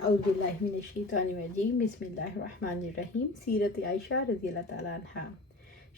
اعوذ باللہ من الشیطان الرجیم، بسم اللہ الرحمن الرحیم۔ سیرت عائشہ رضی اللہ تعالیٰ عنہا۔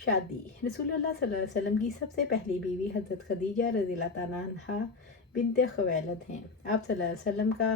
شادی۔ رسول اللہ صلی اللہ علیہ وسلم کی سب سے پہلی بیوی حضرت خدیجہ رضی اللہ تعالیٰ عنہا بنت خویلد ہیں۔ آپ صلی اللہ علیہ وسلم کا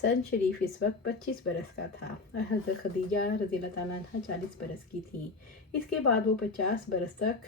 سن شریف اس وقت 25 برس کا تھا اور حضرت خدیجہ رضی اللہ تعالیٰ عنہا 40 برس کی تھیں۔ اس کے بعد وہ 50 برس تک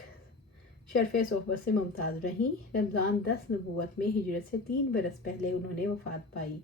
شرف صحبت سے ممتاز رہیں۔ رمضان 10 نبوت میں ہجرت سے 3 برس پہلے انہوں نے وفات پائی۔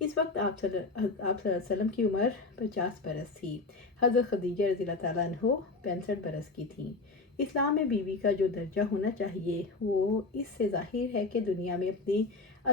اس وقت آپ صلی اللہ علیہ وسلم کی عمر 50 برس تھی۔ حضرت خدیجہ رضی اللہ تعالیٰ عنہ 65 برس کی تھیں۔ اسلام میں بیوی کا جو درجہ ہونا چاہیے وہ اس سے ظاہر ہے کہ دنیا میں اپنے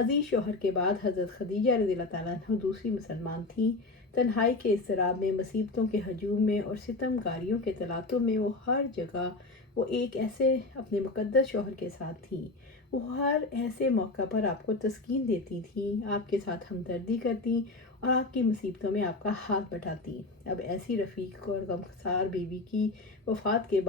عزیز شوہر کے بعد حضرت خدیجہ رضی اللہ تعالیٰ عنہ دوسری مسلمان تھیں۔ تنہائی کے اضطراب میں، مصیبتوں کے ہجوم میں اور ستم گاریوں کے تلاطم میں وہ ہر جگہ وہ ایک ایسے اپنے مقدس شوہر کے ساتھ تھیں۔ وہ ہر ایسے موقع پر آپ کو تسکین دیتی تھیں، آپ کے ساتھ ہمدردی کرتی اور آپ کی مصیبتوں میں آپ کا ہاتھ بٹاتی۔ اب ایسی رفیق اور غمخسار بیوی کی وفات کے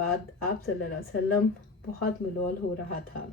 بعد آپ صلی اللہ علیہ وسلم بہت ملول ہو رہا تھا،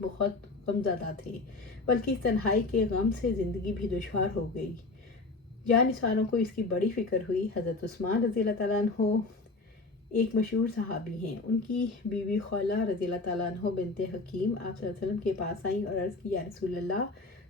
بہت غمزدہ تھے، بلکہ اس تنہائی کے غم سے زندگی بھی دشوار ہو گئی۔ جانثاروں کو اس کی بڑی فکر ہوئی۔ حضرت عثمان رضی اللہ تعالیٰ عنہ ایک مشہور صحابی ہیں۔ ان کی بیوی خولہ رضی اللہ تعالیٰ عنہ بنت حکیم آپ صلی اللہ علیہ وسلم کے پاس آئیں اور عرض کی، یا رسول اللہ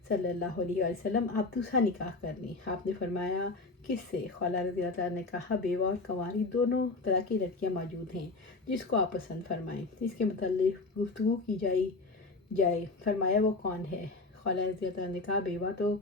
صلی اللہ علیہ وسلم، آپ دوسرا نکاح کر لیں۔ آپ نے فرمایا، کس سے؟ خولہ رضی اللہ تعالیٰ نے کہا، بیوہ اور کنواری دونوں طرح کی لڑکیاں موجود ہیں، جس کو آپ پسند فرمائیں، اس کے متعلق گفتگو کی جائے۔ فرمایا، وہ کون ہے؟ خولہ رضی اللہ تعالیٰ نے کہا، بیوہ تو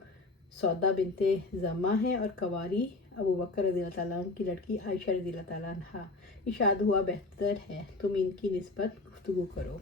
سودا بنت زمہ ہے اور کنواری ابو بکر رضی اللہ تعالیٰ عنہ کی لڑکی عائشہ رضی اللہ تعالیٰ عنہ۔ ارشاد ہوا، بہتر ہے تم ان کی نسبت گفتگو کرو۔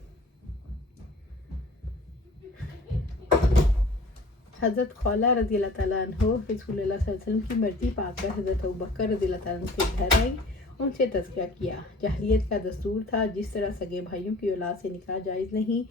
حضرت خولہ رضی اللہ تعالیٰ عنہ رسول اللہ صلی اللہ علیہ وسلم کی مرضی پا کر حضرت ابو بکر رضی اللہ تعالیٰ عنہ کے گھر آئی، ان سے تذکرہ کیا۔ جاہلیت کا دستور تھا، جس طرح سگے بھائیوں کی اولاد سے نکاح جائز نہیں،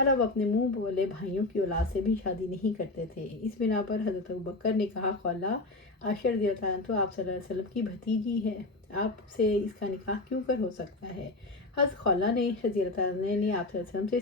عرب اپنے منہ بولے بھائیوں کی اولاد سے بھی شادی نہیں کرتے تھے۔ اس بنا پر حضرت ابو بکر نے کہا، خولہ عائشہ رضی اللہ تعالیٰ عنہ آپ صلی اللہ علیہ وسلم کی بھتیجی ہے، آپ سے اس کا نکاح کیوں کر ہو سکتا ہے؟ حضرت خولہ نے رضی اللہ تعالیٰ عنہ نے آپ صلی اللہ علیہ وسلم سے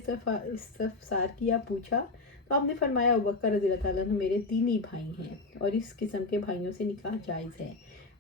استفسار کیا، پوچھا تو آپ نے فرمایا، ابو بکر رضی اللہ تعالیٰ عنہ میرے تینی بھائی ہیں اور اس قسم کے بھائیوں سے نکاح جائز ہے۔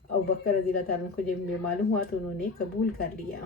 ابو بکر رضی اللہ تعالیٰ عنہ کو جب یہ معلوم ہوا تو انہوں نے قبول کر لیا۔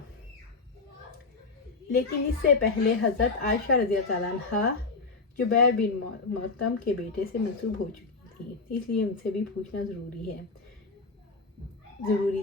لیکن اس سے پہلے حضرت عائشہ رضی اللہ تعالیٰ عنہ جبیر بن مطعم کے بیٹے سے منسوب ہو چکی تھی، اس لیے ان سے بھی پوچھنا ضروری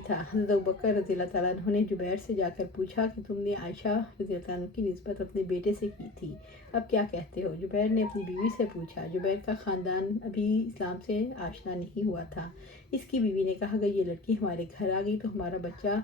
تھا۔ حضرت ابو بکر رضی اللہ تعالیٰ عنہ نے جبیر سے جا کر پوچھا کہ تم نے عائشہ رضی اللہ تعالیٰ عنہ کی نسبت اپنے بیٹے سے کی تھی، اب کیا کہتے ہو؟ جبیر نے اپنی بیوی سے پوچھا۔ جبیر کا خاندان ابھی اسلام سے آشنا نہیں ہوا تھا۔ اس کی بیوی نے کہا، اگر یہ لڑکی ہمارے گھر آ گئی تو ہمارا بچہ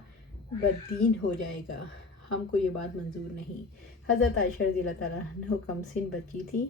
بددین ہو جائے گا، ہم کو یہ بات منظور نہیں۔ حضرت عائشہ رضی اللہ تعالیٰ عنہ کم سن بچی تھی،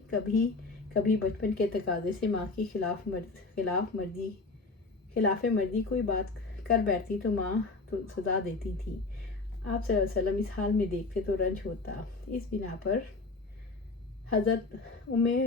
کبھی بچپن کے تقاضے سے ماں کی خلاف مرضی کوئی بات کر بیٹھتی تو ماں تو سزا دیتی تھی۔ آپ صلی اللہ علیہ وسلم اس حال میں دیکھتے تو رنج ہوتا۔ اس بنا پر حضرت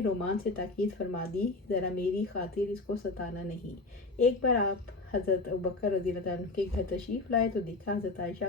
رومان سے تاکید فرما دی، ذرا میری خاطر اس کو ستانا نہیں۔ ایک بار آپ حضرت ابو بکر رضی اللہ تعالیٰ عنہ کے گھر تشریف لائے تو دیکھا حضرت عائشہ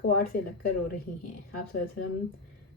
کواڑ سے لگ کر رو رہی ہیں۔ آپ صلی اللہ علیہ وسلم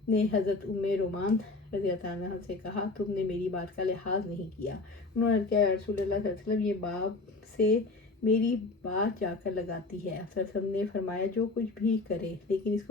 نے حضرت رومان رضی اللہ تعالیٰ عنہ سے کہا، تم نے میری بات کا لحاظ نہیں کیا۔ انہوں نے کہا، یا رسول اللہ صلی اللہ علیہ وسلم، یہ باپ سے میری بات جا کر لگاتی ہے۔ آپ صلی اللہ علیہ وسلم نے فرمایا، جو کچھ بھی کرے لیکن اس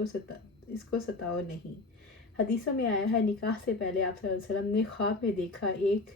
کو ستاؤ نہیں۔ حدیثوں میں آیا ہے، نکاح سے پہلے آپ صلی اللہ علیہ وسلم نے خواب میں دیکھا ایک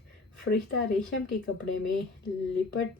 فرشتہ ریشم کے کپڑے میں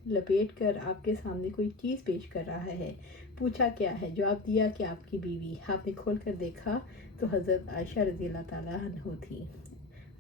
لپیٹ کر آپ کے سامنے کوئی چیز پیش کر رہا ہے۔ پوچھا، کیا ہے؟ جواب دیا کہ آپ کی بیوی۔ آپ نے کھول کر دیکھا تو حضرت عائشہ رضی اللہ تعالیٰ عنہ تھی۔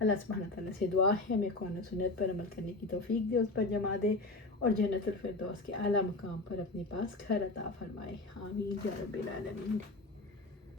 اللہ سبحانہ تعالیٰ سے دعا ہے ہمیں قرآن و سنت پر عمل کرنے کی توفیق دے، اس پر جمع دے اور جنت الفردوس کے اعلیٰ مقام پر اپنے پاس گھر عطا فرمائے۔ آمین یا رب العالمین۔